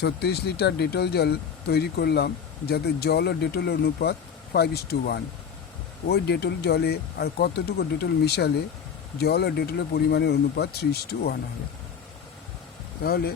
36 litre Dettol জল তৈরি করলাম, যাতে জল ও ডেটলের অনুপাত 5:1। ওই ডেটল জলে আর কতটুকু ডেটল মিশালে জল ও ডেটলের পরিমাণের অনুপাত 3:1 হবে। তাহলে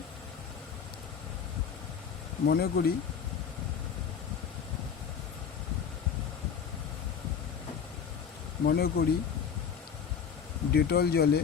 মনে করি ডেটল জলে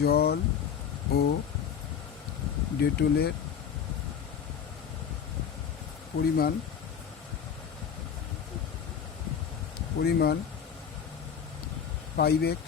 জল ও ডেটলের পরিমাণ 5x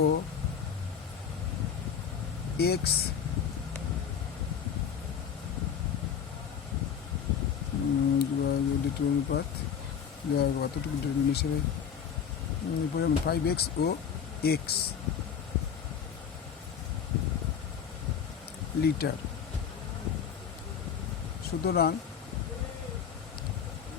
ও x ডেটল অনুপাত কতটুকু ডেটল মিশাবে 5x ও x লিটার। সুতরাং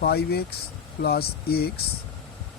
5x plus x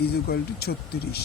is equal two 36,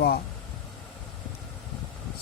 বা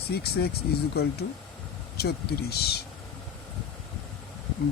6x ইজ ইকুয়াল টু 34,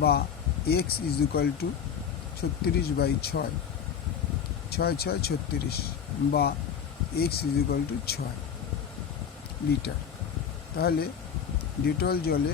বা x ইজ ইকুয়াল টু 36/6, 6×6 36, বা x is equal to 6 litre. তাহলে ডেটল জলে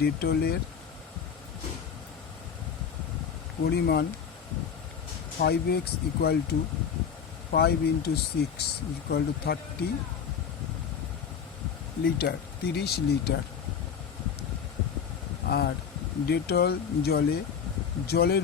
ডেটলের পরিমাণ 5x equal to 5 × 6 equal to 30 litre, 30 litre. আর Dettol জলের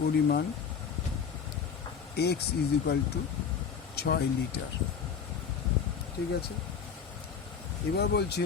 পরিমাণ x is equal to 6 litre. ঠিক আছে, এবার বলছে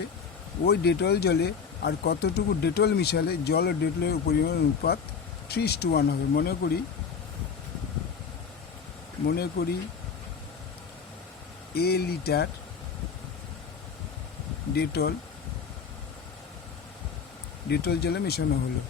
ওই ডেটল জলে আর কতটুকু ডেটল মিশালে জল ও ডেটলের পরিমাণ অনুপাত 3:1 হবে। মনে করি a লিটার ডেটল জলে মেশানো হলো।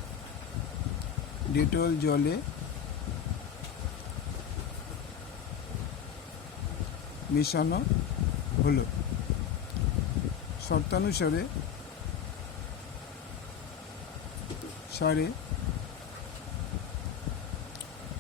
ডেটল জলে মেশানো হলো শর্তানুসারে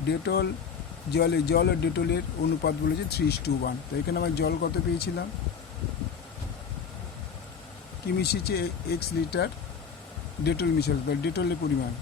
ডেটল জল ও ডেটলের অনুপাত বলেছে 3:1। তো এখানে আমার জল কত পেয়েছিলাম, কি মিশিয়েছে x লিটার ডেটল মিশাল, ডেটলের পরিমাণ।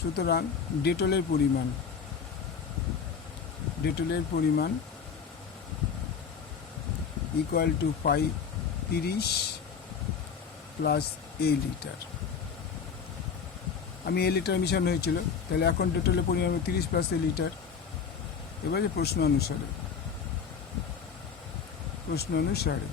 সুতরাং ডেটলের পরিমাণ equal to 30 plus a litre. আমি a লিটার মিশানো হয়েছিল, তাহলে এখন ডেটলের পরিমাণ 30 প্লাস a লিটার। এবারে প্রশ্ন অনুসারে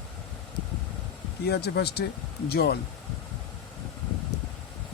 কি আছে, ফার্স্টে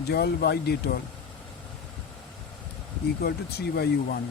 জল বাই ডেটল ইকুয়াল টু 3/1,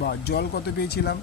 বা জল কত পেয়েছিলাম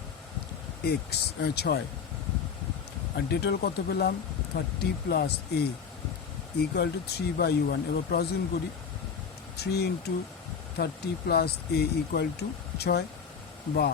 x 6, আর ডেটল কত পেলাম 30 প্লাস a ইকুয়াল টু 3/1। এবার প্রসিউম করি 3 × 30 প্লাস a ইকুয়াল টু 6, বা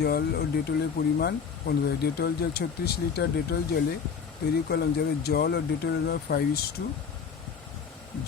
জল ও ডেটলের পরিমাণ অনুযায়ী ডেটল জল 36 লিটার ডেটল জলে তৈরি করলাম, যাতে জল ও ডেটলের 5:2,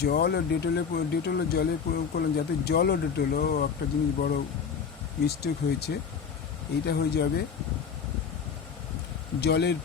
জল ও জলে করলাম, যাতে জল ও ডেটলও একটা জিনিস বড় মিস্টেক হয়েছে, এইটা হয়ে যাবে জলের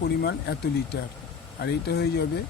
পরিমাণ এত লিটার, আর এইটা হয়ে যাবে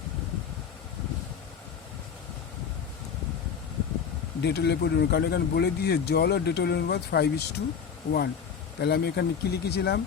ডেটলের পরিমাণ। কারণ এখানে বলে দিয়েছে জল ও ডেটলের অনুপাত 5:1। তাহলে আমি এখানে কী লিখেছিলাম,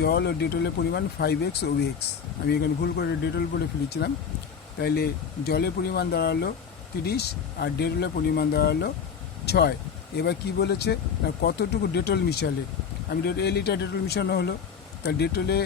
জল ও ডেটলের পরিমাণ 5x ও x। আমি এখানে ভুল করে ডেটল বলে ফেলেছিলাম। তাইলে জলের পরিমাণ দাঁড়ালো 30 আর ডেটলের পরিমাণ দাঁড়ালো 6। এবার কি বলেছে না, কতটুকু ডেটল মিশালে। আমি a লিটার ডেটল মিশানো হলো, তা ডেটলে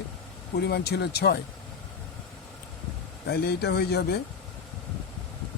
পরিমাণ ছিল 6, তাহলে এটা হয়ে যাবে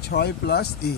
6 প্লাস এ।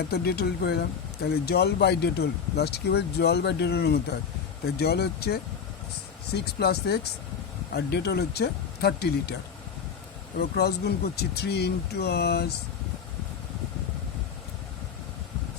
এত ডেটল পেলাম, তাহলে জল বাই ডেটল, লাস্ট কী বলে জল বাই ডেটলের মতো হয়। তাই জল হচ্ছে 6 প্লাস এক্স আর ডেটল হচ্ছে 30 লিটার। এবার ক্রস গুণ করছি, 3 into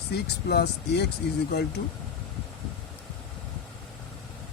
6 plus x is equal two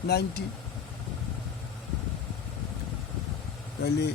90। তাহলে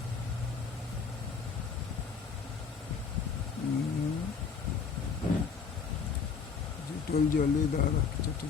ডেটল জলে দ্বারা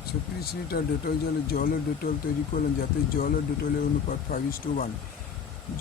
36 লিটার ডেটল জল ও ডেটল তৈরি করলেন, যাতে জল ও ডেটলের অনুপাত 5:1।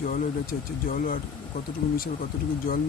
জল ও হচ্ছে জল আর কতটুকু মিশালে কতটুকু জল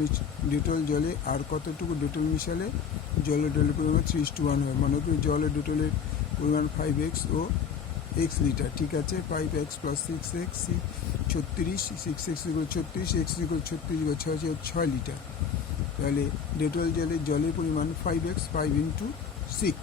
ডেটল জলে আর কতটুকু ডেটল মিশালে জল ও ডেটলের পরিমাণ 3:1 হয়। মনে করি জল ও ডেটলের পরিমাণ 5x ও x লিটার। ঠিক আছে, 5x plus 6x 36, 6x = 36, x = 36, 6 litre. তাহলে ডেটল জলের পরিমাণ 5x, 5 ইন্টু 6,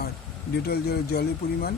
আর ডেটল জলের পরিমাণ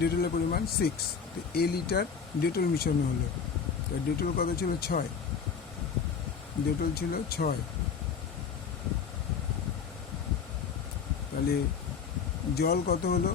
ডেটলের পরিমাণ 6। তো এ লিটার ডেটল মিশানো হলো। তো ডেটল কত ছিল? 6। ডেটল ছিল 6। তাহলে জল কত হলো?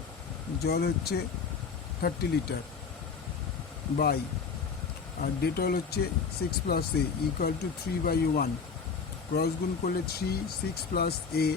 জল হচ্ছে 30 লিটার বাই, আর ডেটল হচ্ছে 6 plus A equal to 3/1। Cross গুণ করলে 3, 6 প্লাস এ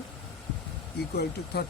ইকুয়াল টু 30,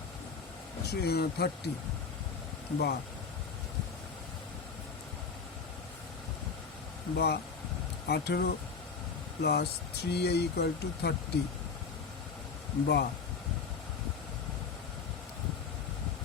বা 18 প্লাস 3a ইকুয়াল টু 30, বা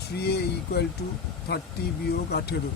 3a ইকুয়াল টু 30 বিয়োগ 18,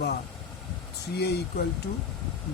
বা 3a ইকুয়াল টু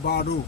12,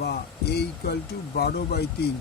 বা a ইকুয়াল টু 12/3।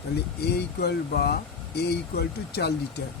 তাহলে a ইকুয়াল টু 4 লিটার।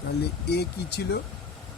তাহলে এ কী ছিল,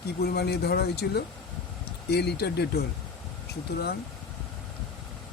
কী পরিমাণে ধরা হয়েছিল? এ লিটার ডেটল। সুতরাং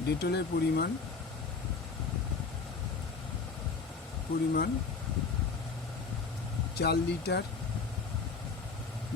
ডেটলের পরিমাণ 4 লিটার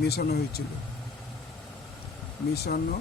মেশানো হয়েছিল। মেশানো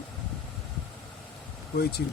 হয়েছিল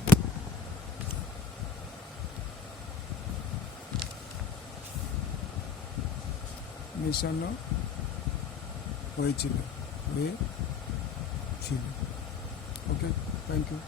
ওকে, থ্যাংক ইউ।